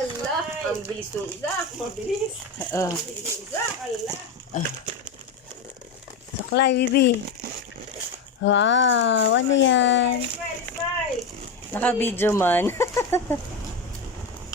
Allah, ang bilis ng isa. Mabilis. Oh. Isa, Allah. Saklay, bibi. Wow, ano yan? Smile, smile. Naka-video man.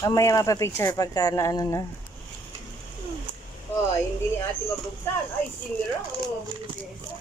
Mamaya mapapicture pagka na ano na. Oh, hindi ni ate mabuksan. Ay, simira. Oh, mabilis yung isa.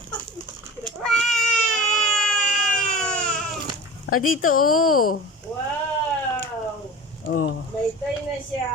Ah, dito oh. Wow. Oh. May toy na siya.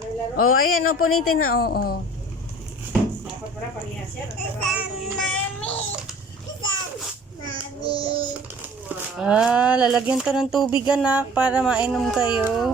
May laro. Oh, ayan oh, punitin na oh. Oh. Dapat para parehas yan. Ah, lalagyan to ng tubig anak para mainom kayo.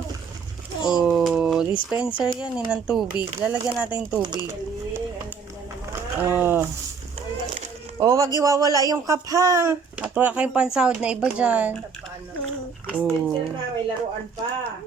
Oh, dispenser yan eh ng tubig. Lalagyan natin tubig. Oh. Oh, wag iwawala yung cup ha. At wala kayong pansahod na iba dyan. Dispenser na, may laruan pa.